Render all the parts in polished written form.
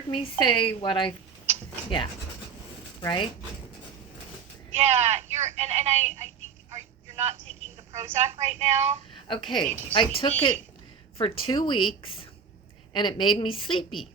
heard me say what yeah, right? Yeah, I think you're not taking the Prozac right now. It Okay, made you I took it sleepy. for 2 weeks and it made me sleepy.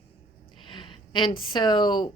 And so,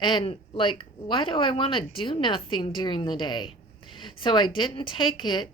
and like, why do I want to do nothing during the day? So I didn't take it.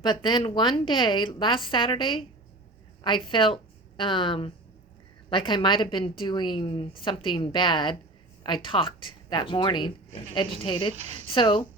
But then one day, last Saturday, I felt like I might have been doing something bad. I talked that morning, agitated. So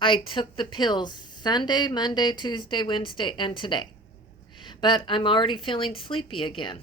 I took the pills Sunday, Monday, Tuesday, Wednesday, and today. But I'm already feeling sleepy again.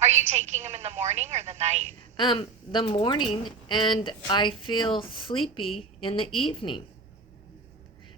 Are you taking them in the morning or the night? The morning, and I feel sleepy in the evening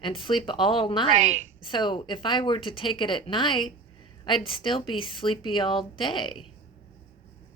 and sleep all night. Right. So if I were to take it at night, I'd still be sleepy all day.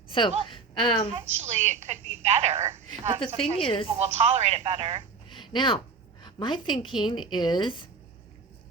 So, Well, um, potentially it could be better. but the thing Sometimes is, people will tolerate it better. now, my thinking is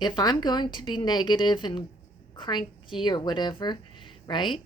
if I'm going to be negative and cranky or whatever, right?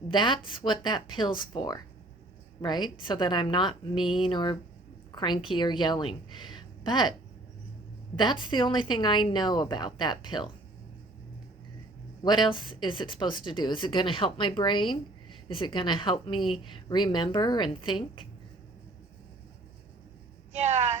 That's what that pill's for, right? So that I'm not mean or cranky or yelling. But that's the only thing I know about that pill. What else is it supposed to do? Is it going to help my brain? Is it going to help me remember and think? Yeah,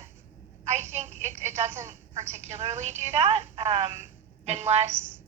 I think it doesn't particularly do that unless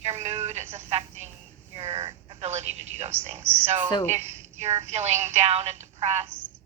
your mood is affecting your ability to do those things. So So, if you're feeling down and depressed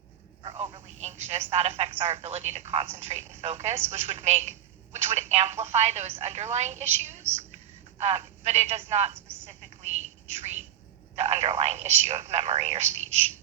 or overly anxious, that affects our ability to concentrate and focus, which would amplify those underlying issues. But it does not specifically treat the underlying issue of memory or speech.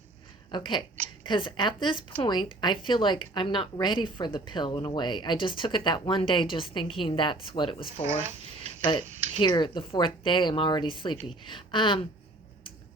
okay. Because at this point, I feel like I'm not ready for the pill in a way. I just took it that one day just thinking that's what it was for. Mm-hmm. But here, the fourth day, I'm already sleepy. Um,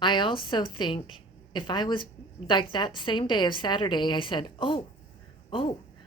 I also think if I was like that same day of Saturday, I said, oh,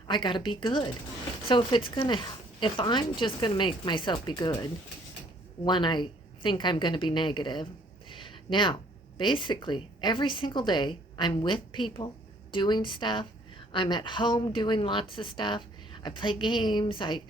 I got to be good. So if I'm just going to make myself be good when I think I'm going to be negative. Now, basically, every single day, I'm with people doing stuff. I'm at home doing lots of stuff. I play games. I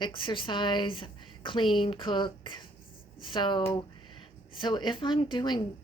exercise, clean, cook. So, so if I'm doing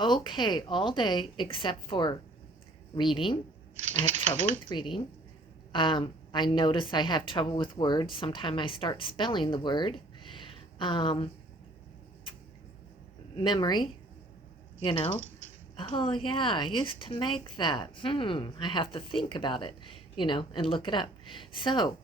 okay all day except for reading, I have trouble with reading. I notice I have trouble with words. Sometimes I start spelling the word. Um, Memory, you know. Oh, yeah, I used to make that. I have to think about it, and look it up. So,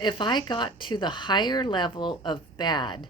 if I got to the higher level of bad,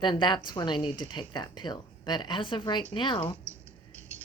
then that's when I need to take that pill. But as of right now,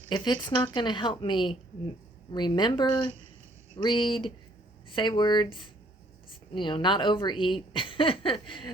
if it's not going to help me remember, read, say words, not overeat,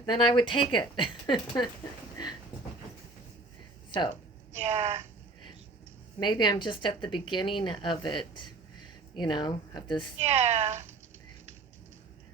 then I would take it. So Yeah. maybe I'm just at the beginning of it, of this, Yeah.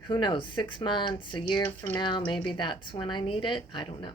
who knows, 6 months, a year from now, maybe that's when I need it. I don't know.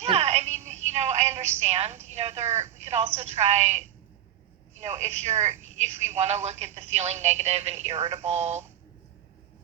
Yeah, And I mean, I understand. We could also try, if we want to look at the feeling negative and irritable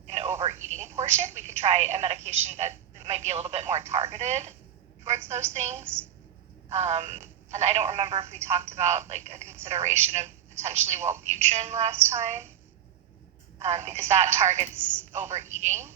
and overeating portion, we could try a medication that might be a little bit more targeted towards those things. Um, and I don't remember if we talked about like a consideration of potentially Wellbutrin last time, because that targets overeating,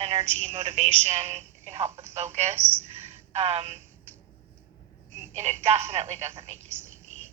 energy, motivation. It can help with focus. Um, and it definitely doesn't make you sleepy.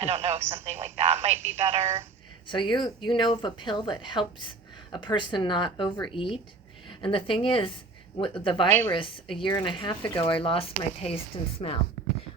I don't know if something like that might be better. so you know of a pill that helps a person not overeat? And the thing is, with the virus, a year and a half ago, I lost my taste and smell.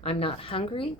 I'm not hungry.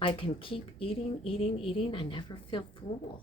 I can keep eating, eating, eating. I never feel full.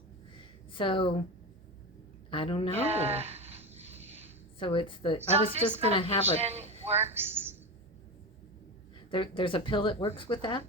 So I don't Yeah. know. So I So was this just going to have medication works. there's a pill that works with that?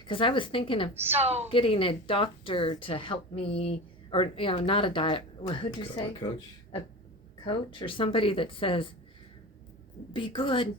Because I was thinking of So getting a doctor to help me, or, not a diet, well, who'd you say? Coach. A coach or somebody that says, be good,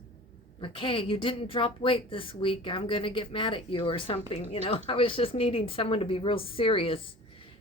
okay, you didn't drop weight this week. I'm going to get mad at you or something. I was just needing someone to be real serious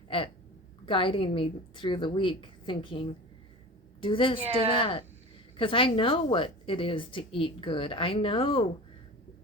at guiding me through the week, thinking, do this, do Yeah. that. Because I know what it is to eat good. I know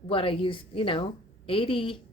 what I used, 80,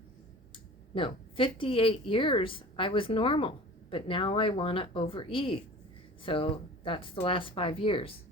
no, 58 years I was normal, but now I want to overeat. So that's the last 5 years.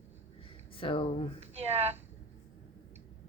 So, Yeah.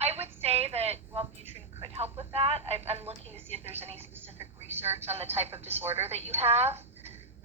I would say that Wellbutrin could help with that. I'm looking to see if there's any specific research on the type of disorder that you have,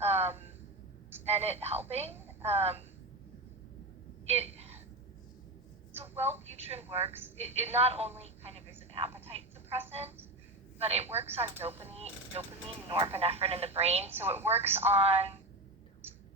and it helping. It So Wellbutrin works. It not only kind of is an appetite suppressant, but it works on dopamine, norepinephrine in the brain. So it works on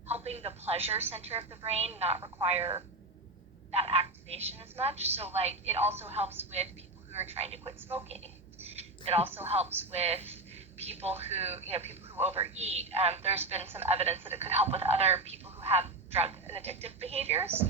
helping the pleasure center of the brain not require that activation as much. So like it also helps with people who are trying to quit smoking. It also helps with people who overeat. There's been some evidence that it could help with other people who have drug and addictive behaviors,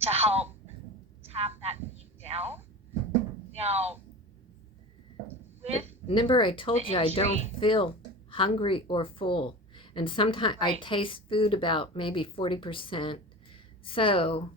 to help tap that need down. Now, with remember I told the you I don't injury, feel hungry or full. And sometimes I right? taste food about maybe 40%. So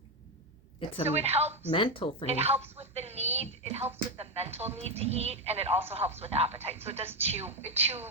it's So a it helps. mental It thing. helps with the need. It helps with the mental need to eat, and it also helps with appetite. So it does two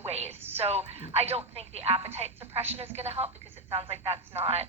ways. So I don't think the appetite suppression is going to help, because it sounds like that's not,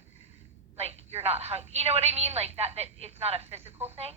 like, you're not hungry. You know what I mean? Like that it's not a physical thing.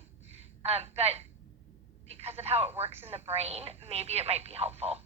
But because of how it works in the brain, maybe it might be helpful.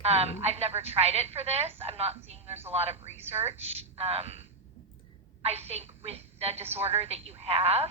Okay. I've never tried it for this. I'm not seeing there's a lot of research. I think with the disorder that you have,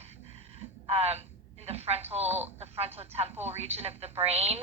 in the frontal temporal region of the brain,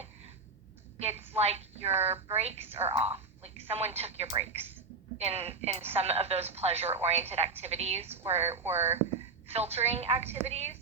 it's like your brakes are off. Like someone took your brakes in some of those pleasure oriented activities, or filtering activities,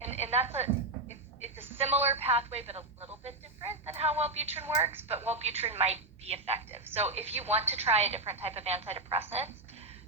and it's a similar pathway, but a little bit different than how Wellbutrin works. But Wellbutrin might be effective. So if you want to try a different type of antidepressant,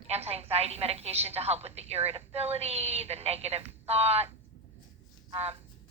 anti-anxiety medication to help with the irritability, the negative thoughts,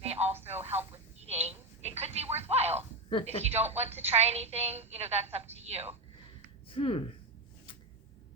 may also help with eating, it could be worthwhile. If you don't want to try anything, that's up to you.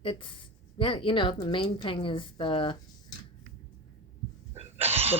It's, yeah, the main thing is the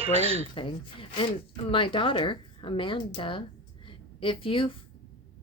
brain thing. And my daughter, Amanda, if you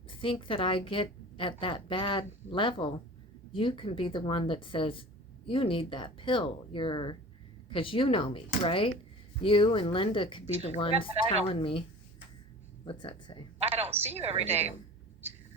think that I get at that bad level, you can be the one that says, you need that pill. Because you know me, right? You and Linda could be the Yeah, ones but telling me. What's that say? I don't see you every day.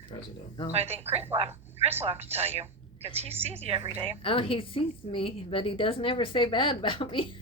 President. Oh. So I think Chris will have to tell you, because he sees you every day. Oh, he sees me, but he doesn't ever say bad about me.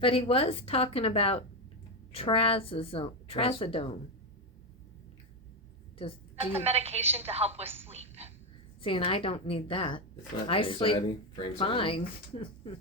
But he was talking about trazodone. That's a medication to help with sleep. See, and I don't need that. It's not I sleep anxiety, for anxiety. fine.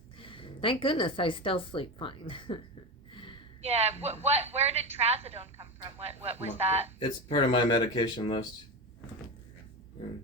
Thank goodness I still sleep fine. Yeah. Where did trazodone come from? What was that? It's part of my medication list.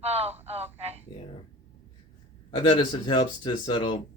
Oh, okay. Yeah. I've noticed it helps to settle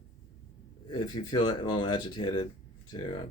if you feel a little agitated, to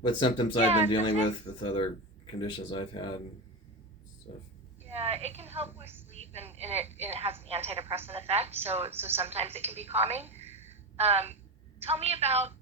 what symptoms I've been dealing with other conditions I've had and stuff. Yeah, it can help with sleep, and it has an antidepressant effect. So sometimes it can be calming. Tell me about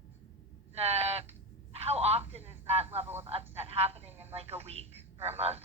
how often is that level of upset happening in like a week or a month?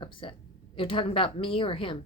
Upset. You're talking about me or him?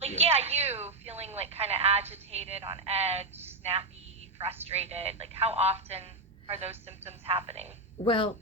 Like, yeah, you feeling like kind of agitated, on edge, snappy, frustrated. Like, how often are those symptoms happening? Well,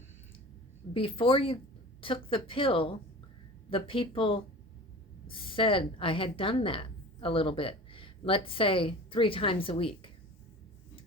before you took the pill, the people said I had done that a little bit. Let's say 3 times a week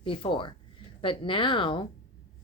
before. But now,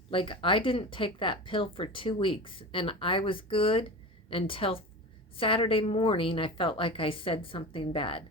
like, I didn't take that pill for 2 weeks, and I was good until Saturday morning. I felt like I said something bad.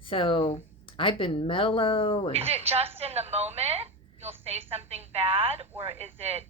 So I've been mellow. And Is it just in the moment you'll say something bad, or is it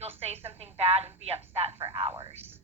you'll say something bad and be upset for hours?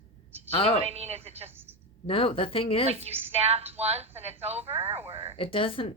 Do you know what I mean? Is it just... No, the thing is, like you snapped once and it's over, or... it doesn't,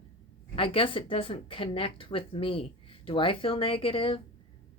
I guess it doesn't connect with me. Do I feel negative?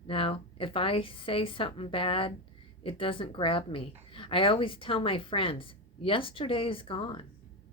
Now, if I say something bad, it doesn't grab me. I always tell my friends, yesterday is gone.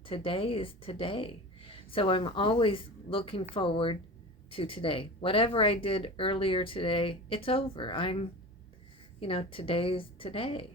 Today is today. So I'm always looking forward to today. Whatever I did earlier today, it's over. Today's today.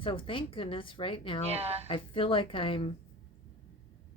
So thank goodness right now Yeah. I feel like I'm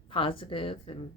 positive and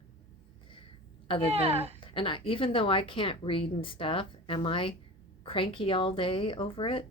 other Yeah. than, even though I can't read and stuff, am I cranky all day over it?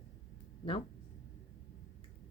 No.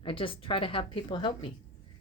I just try to have people help me.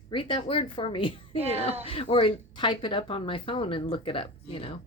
Read that word for me, Yeah. or type it up on my phone and look it up, Do you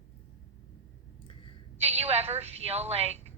ever feel like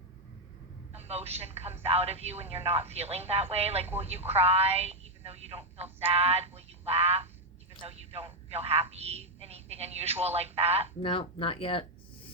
emotion comes out of you when you're not feeling that way? Like, will you cry even though you don't feel sad? Will you laugh even though you don't feel happy? Anything unusual like that? No, not yet.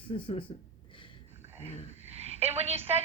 Okay. And when you said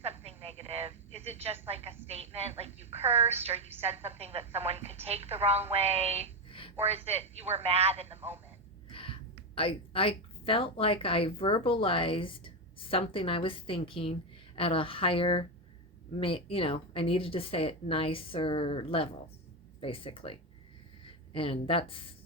something negative, is it just like a statement, like you cursed, or you said something that someone could take the wrong way, or is it you were mad in the moment? I felt like I verbalized something I was thinking at a higher, I needed to say it nicer level, basically. And that's,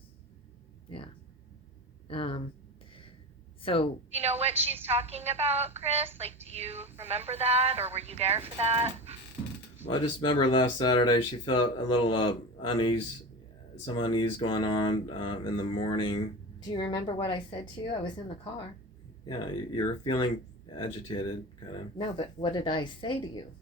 yeah. So. You know what she's talking about, Chris? Like, do you remember that, or were you there for that? Well, I just remember last Saturday she felt a little some unease going on in the morning. Do you remember what I said to you? I was in the car. Yeah, you're feeling agitated, kind of. No, but what did I say to you?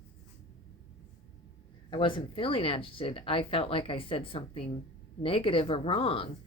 I wasn't feeling agitated. I felt like I said something negative or wrong,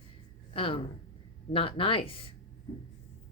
not nice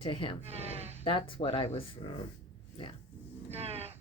to him. That's what I was. Yeah.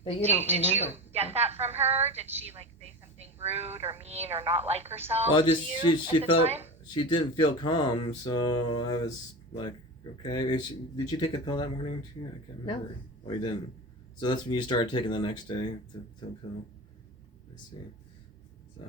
But you don't remember. Did you get that from her? Did she like say something rude or mean or not like herself? Well, she felt time? She didn't feel calm, so I was like, okay. Did you take a pill that morning too? I can't remember. No. Oh, you didn't. So that's when you started taking the next day the pill. I see. So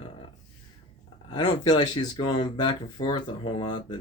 I don't feel like she's going back and forth a whole lot. But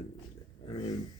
I mean,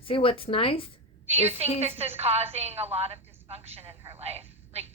see what's nice. Do you think this is causing a lot of dysfunction in her life? Like,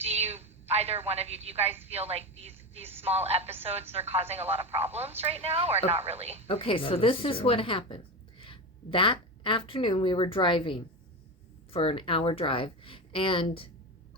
either one of you, do you guys feel like these small episodes are causing a lot of problems right now, or not really? Okay, so this is what happened. That afternoon we were driving for an hour drive, and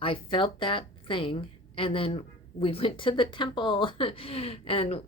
I felt that thing, and then we went to the temple, and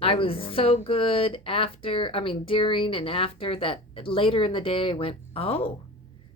I was so good during and after that. Later in the day I went, oh,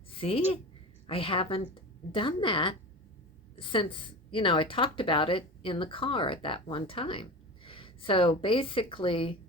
see, I haven't done that since, I talked about it in the car at that one time. So basically,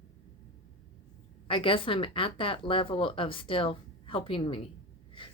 I guess I'm at that level of still helping me.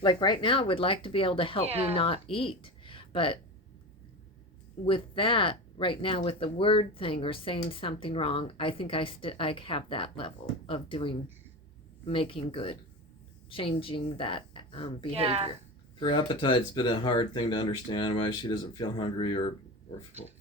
Like right now, I would like to be able to help me not eat. But with that, right now, with the word thing or saying something wrong, I think I have that level of making good, changing that behavior. Yeah. Her appetite's been a hard thing to understand, why she doesn't feel hungry or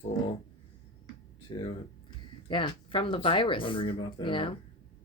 full, too. Yeah, from the virus. Wondering about that.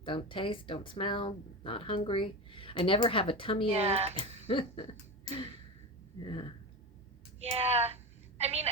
Don't taste, don't smell, not hungry. I never have a tummy ache. Yeah. Yeah. I mean,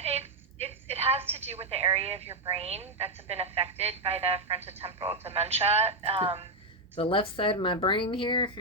it has to do with the area of your brain that's been affected by the frontotemporal dementia. The left side of my brain here.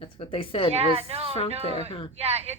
That's what they said was shrunk there, huh? Yeah, it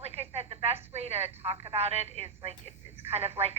like I said, the best way to talk about it is like it's kind of like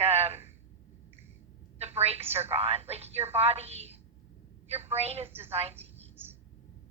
the brakes are gone. Like your brain is designed to eat,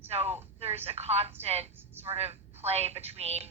so there's a constant sort of play between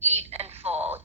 eat and full,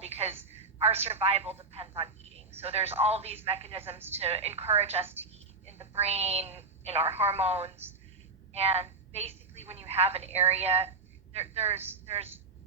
because our survival depends on eating. So there's all these mechanisms to encourage us to eat in the brain, in our hormones, and basically when you have an area, there's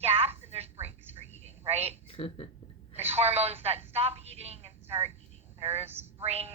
gas and there's brakes for eating, right? There's hormones that stop eating and start eating. There's brain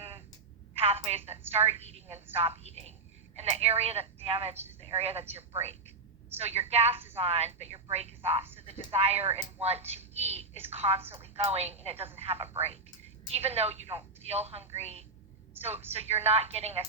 pathways that start eating and stop eating. And the area that's damaged is the area that's your brake. So your gas is on, but your brake is off. So the desire and want to eat is constantly going, and it doesn't have a brake, even though you don't feel hungry. So you're not getting a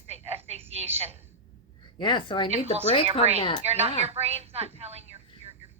satiation. Yeah, so I need the brake on that. Your brain's not telling you're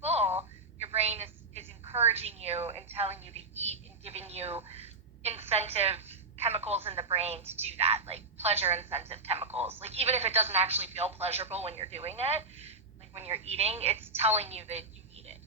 full. Your brain is encouraging you and telling you to eat and giving you incentive chemicals in the brain to do that, like pleasure incentive chemicals. Like even if it doesn't actually feel pleasurable when you're doing it, like when you're eating, it's telling you that you need it.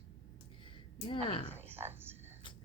If that Yeah. makes any sense.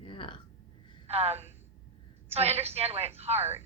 Yeah. So I understand why it's hard,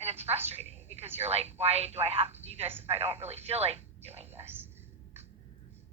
and it's frustrating because you're like, why do I have to do this if I don't really feel like doing this?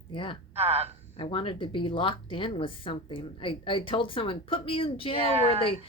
Yeah. I wanted to be locked in with something. I told someone, put me in jail where they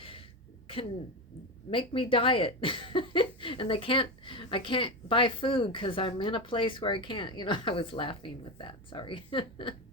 can make me diet. And I can't buy food because I'm in a place where I can't. I was laughing with that. Sorry.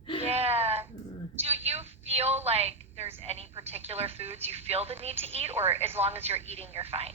Yeah. Do you feel like there's any particular foods you feel the need to eat, or as long as you're eating, you're fine?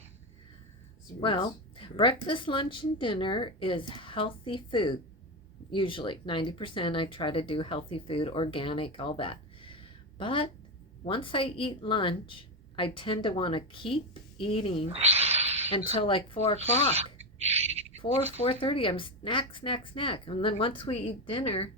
Well, breakfast, lunch, and dinner is healthy food. Usually 90% I try to do healthy food, organic, all that. But once I eat lunch, I tend to want to keep eating until like 4 o'clock. 4:30, I'm snack. And then once we eat dinner,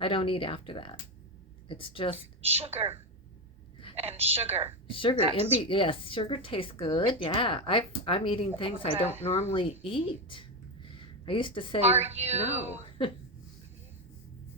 I don't eat after that. It's just Sugar. And sugar. Yes, sugar tastes good. Yeah, I'm eating things I don't normally eat. I used to say no.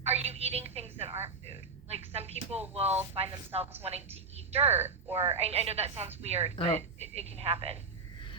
Are you eating things that aren't food? Like some people will find themselves wanting to eat dirt, or I know that sounds weird, but it can happen.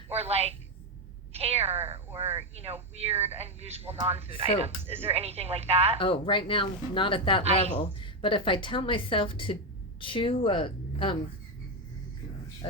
Or like hair, or weird, unusual non-food items. Is there anything like that? Oh, right now, not at that level. But if I tell myself to chew a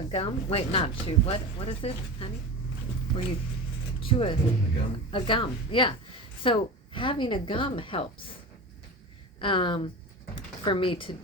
gum, wait, not chew. What is it, honey? Where you chew a gum. A gum, yeah. So having a gum helps. For me to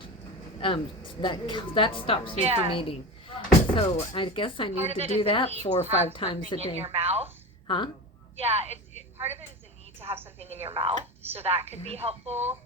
that stops me from eating. So I guess I need to do that 4 or 5 times a day. In your mouth. Huh? Yeah, part of it is a need to have something in your mouth, so that could be helpful.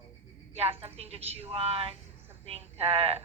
Yeah, something to chew on, something to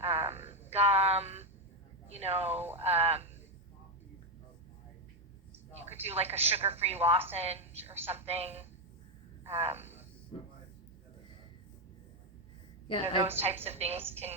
gum. You could do like a sugar-free lozenge or something. Yeah, those types of things can.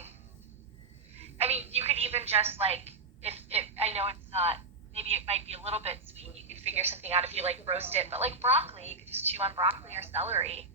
I mean, you could even just like, if I know it's not, maybe it might be a little bit sweet. You could figure something out if you like roast it, but like broccoli, you could just chew on broccoli or celery.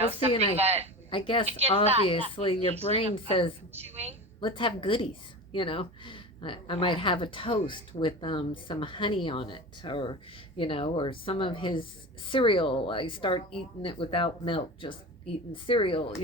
well, see, and I guess obviously your brain says, chewing. Let's have goodies. I might have a toast with some honey on it, or or some of his cereal. I start eating it without milk, just eating cereal.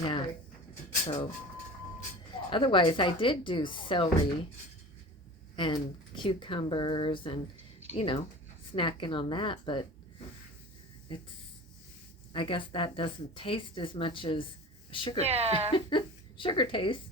Yeah. So otherwise, I did do celery and cucumbers and snacking on that, but I guess that doesn't taste as much as sugar. Yeah. Sugar taste.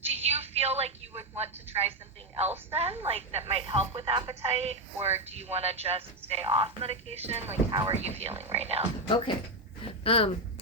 Do you feel like you would want to try something else then, like that might help with appetite, or do you want to just stay off medication? Like, how are you feeling right now? Okay.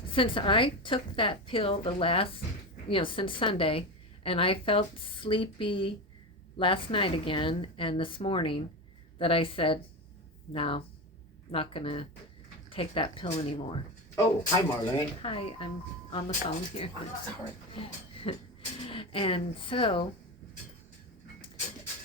Since I took that pill since Sunday, and I felt sleepy last night again and this morning, that I said, no, not gonna take that pill anymore. Oh, hi, Marlene. Hi, I'm on the phone here. I'm sorry. And so,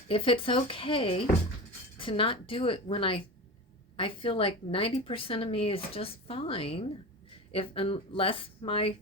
if it's okay to not do it when I feel like 90% of me is just fine, unless my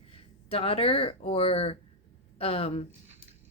daughter or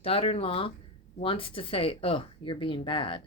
daughter-in-law wants to say, "Oh, you're being bad,"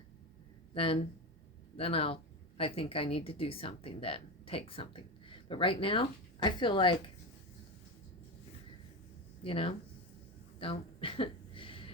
then I think I need to do something then, take something. But right now, I feel like, don't.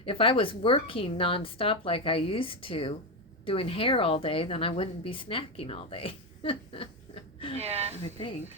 If I was working nonstop like I used to, doing hair all day, then I wouldn't be snacking all day. Yeah. I think.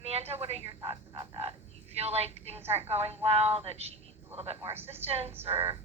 Amanda, what are your thoughts about that? Do you feel like things aren't going well, that she needs a little bit more assistance, or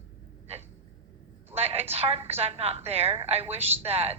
that... Like, it's hard because I'm not there. I wish that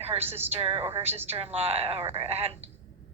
her sister or her sister-in-law or had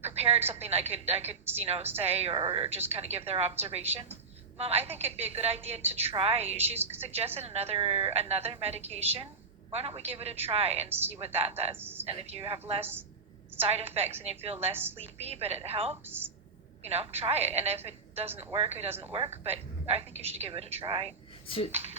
prepared something I could say or just kind of give their observation. Mom, I think it'd be a good idea to try. She's suggested another medication. Why don't we give it a try and see what that does? And if you have less side effects and you feel less sleepy, but it helps, try it. And if it doesn't work, it doesn't work. But I think you should give it a try.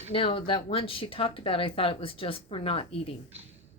Now, that one she talked about, I thought it was just for not eating,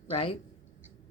right?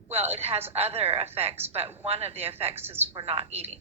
Well, it has other effects, but one of the effects is for not eating.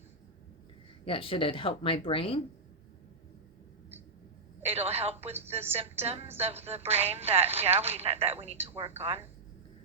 Yeah, should it help my brain? It'll help with the symptoms of the brain that we need to work on.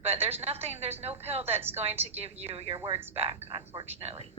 But there's no pill that's going to give you your words back, unfortunately.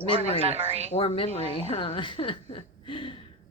Memory. Or memory, huh?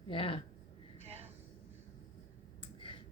Yeah.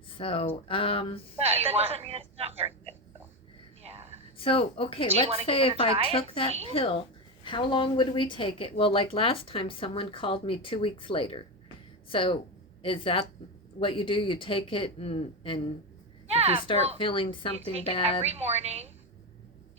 So, But that doesn't mean it's not worth it. Yeah. So, okay, Do you let's wanna say give it if a I try took and that see? pill, how long would we take it? Well, like last time, someone called me 2 weeks later. So, is that what you do? You take it, and if you start feeling something you take bad, it every morning.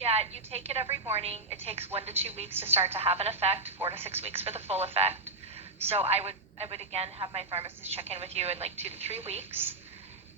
Yeah, you take it every morning. It takes 1 to 2 weeks to start to have an effect, 4 to 6 weeks for the full effect. So I would again have my pharmacist check in with you in like 2 to 3 weeks,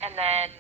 and then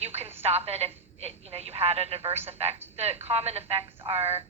you can stop it if you had an adverse effect. The common effects are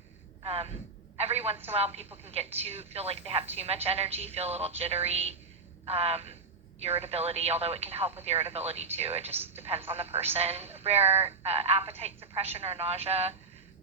every once in a while people can feel like they have too much energy, feel a little jittery, irritability, although it can help with irritability too. It just depends on the person. Rare appetite suppression or nausea,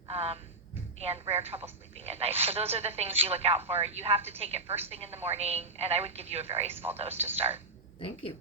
and rare trouble sleeping at night. So those are the things you look out for. You have to take it first thing in the morning, and I would give you a very small dose to start. thank you.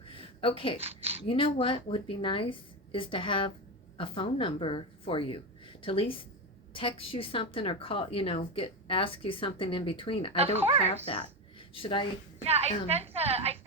Okay, you know what would be nice is to have a phone number for you, to at least text you something or call, ask you something in between. I don't have that. Should I? Yeah, I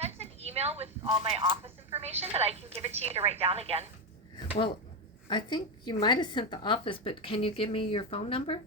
sent an email with all my office information, but I can give it to you to write down again. Well, I think you might have sent the office, but can you give me your phone number?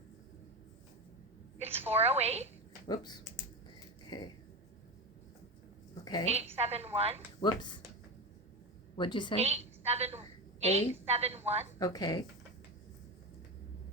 It's 408. Whoops. Okay. 871. Whoops. What'd you say? 871. Okay.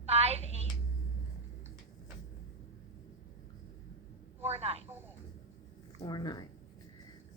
5849.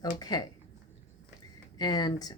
Okay. And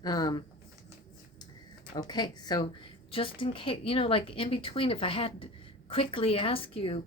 okay, so just in case, like in between, if I had to quickly ask you,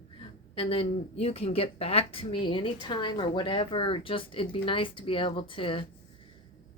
and then you can get back to me anytime or whatever, just it'd be nice to be able to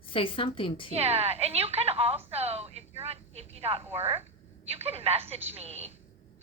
say something to you. Yeah, and you can also, if you're on kp.org, you can message me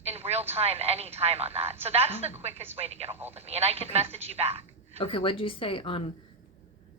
in real time anytime on that. So that's the quickest way to get a hold of me, and I can message you back. Okay, what'd you say on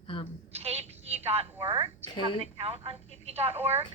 kp.org? Do you have an account on kp.org?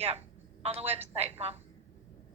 Yep, on the website, Mom.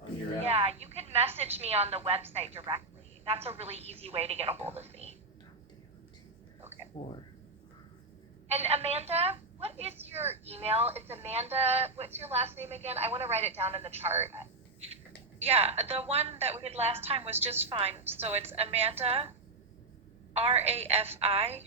On your app. Yeah, you can message me on the website directly. That's a really easy way to get a hold of me. Okay. And Amanda, what is your email? It's Amanda. What's your last name again? I want to write it down in the chart. Yeah, the one that we did last time was just fine. So it's Amanda, RAFI,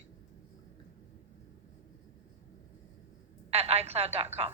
at iCloud.com.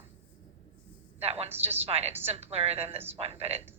That one's just fine. It's simpler than this one, but it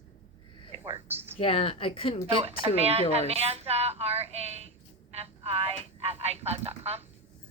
works. Yeah, I couldn't get to yours. Amanda, RAFI, at iCloud.com.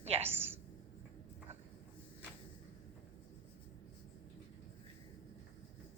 Yes.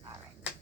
All right.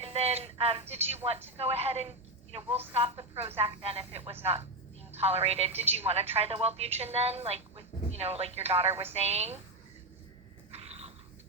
And then, did you want to go ahead and, we'll stop the Prozac then if it was not being tolerated. Did you want to try the Wellbutrin then, like with, like your daughter was saying?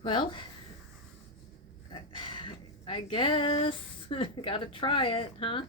Well, I guess gotta try it, huh?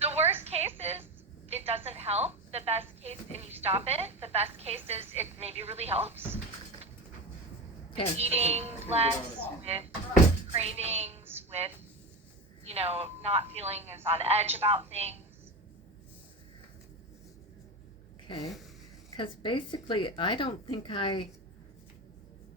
The worst case is it doesn't help. The best case, and you stop it. The best case is it maybe really helps. Okay. With eating less, with cravings, with, not feeling as on edge about things. Okay. Because basically, I don't think I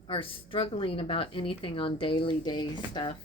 are struggling about anything on day stuff,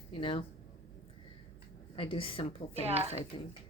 I do simple things, Yeah. I think.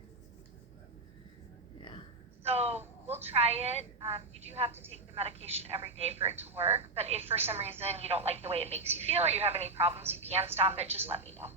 Yeah. So we'll try it. You do have to take the medication every day for it to work, but if for some reason you don't like the way it makes you feel or you have any problems, you can stop it, just let me know.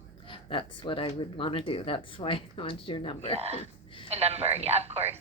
That's what I would want to do. That's why I wanted your number. Yeah. A number, yeah, of course.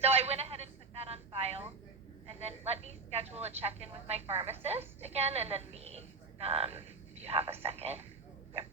So I went ahead and put that on file, and then let me schedule a check-in with my pharmacist again, and then me. you have a second. Yep.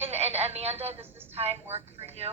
And Amanda, does this time work for you?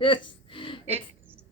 it's It's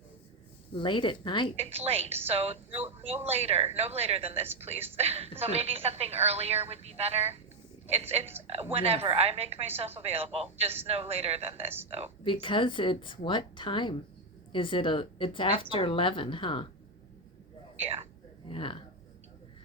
late at night. it's late, so no later than this, please. So maybe something earlier would be better. It's whenever Yes. I make myself available, just no later than this, though. Because it's what time? Is it it's after 11, huh? Yeah. Yeah.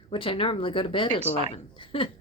Which I normally go to bed It's at fine. 11.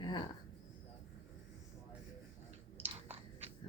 Yeah.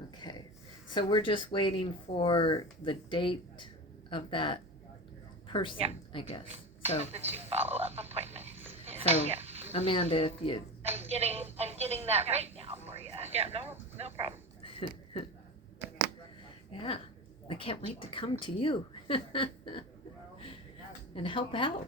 Okay. So we're just waiting for the date of that person, I guess. So The 2 follow-up appointments. So Yeah. Amanda, if you I'm getting that right now for you. Yeah, no problem. yeah, I can't wait to come to you and help out.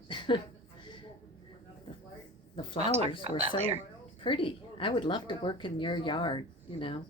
The flowers about were that so later. pretty. I would love to work in your yard, you know.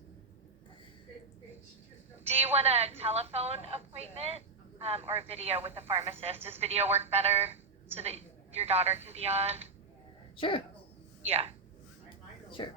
Do you want a telephone appointment or video with the pharmacist? Does video work better so that your daughter can be on? Sure, Yeah. sure.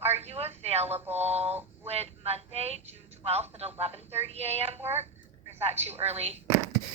Are you available? Would Monday, June 12th at 11:30 a.m. work? Or is that too early?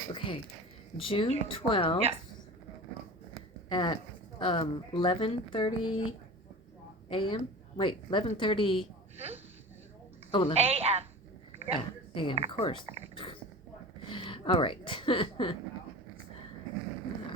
Okay, June 12th Yeah. at 11:30 a.m. Wait, 11:30. Oh, 11. A.m. Yeah, a.m. Of course. All right. All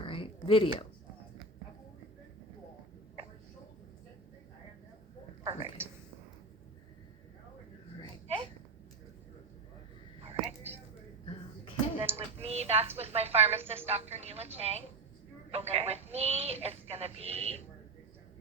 right. Video. Perfect. All right. Okay. All right. And Okay. then with me, that's with my pharmacist, Dr. Neela Chang. And Okay. then with me, it's going to be,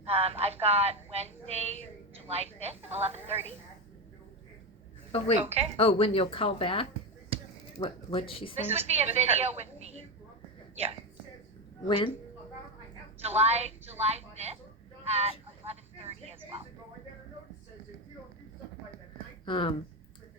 I've got Wednesday, July 5th at 11:30. Oh wait. Okay. Oh, when you'll call back? What'd she say? This would be a with video her. with me. When? July 5th at 11:30 as well.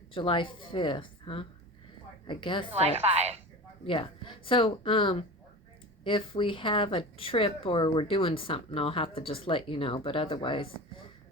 July 5th, huh? I guess July that's, 5th. yeah. So, if we have a trip or we're doing something, I'll have to just let you know, but otherwise,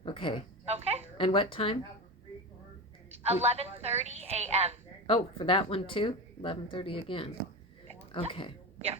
okay. Okay. And what time? 11:30 a.m. Oh, for that one too? 11:30 again. Okay. Yeah.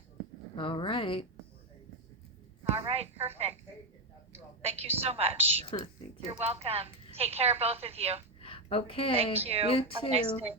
All right. All right, perfect. Thank you so much. Thank you. You're welcome. Take care, both of you. Okay. Thank you. You Have a nice too. day.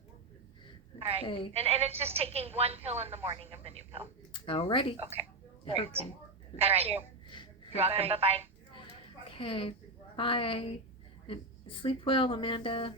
All right. Okay. And it's just taking 1 pill in the morning of the new pill. Alrighty. Okay. Great. Okay. Thank right. you. You're welcome. Bye. Bye-bye. Okay. Bye. And sleep well, Amanda.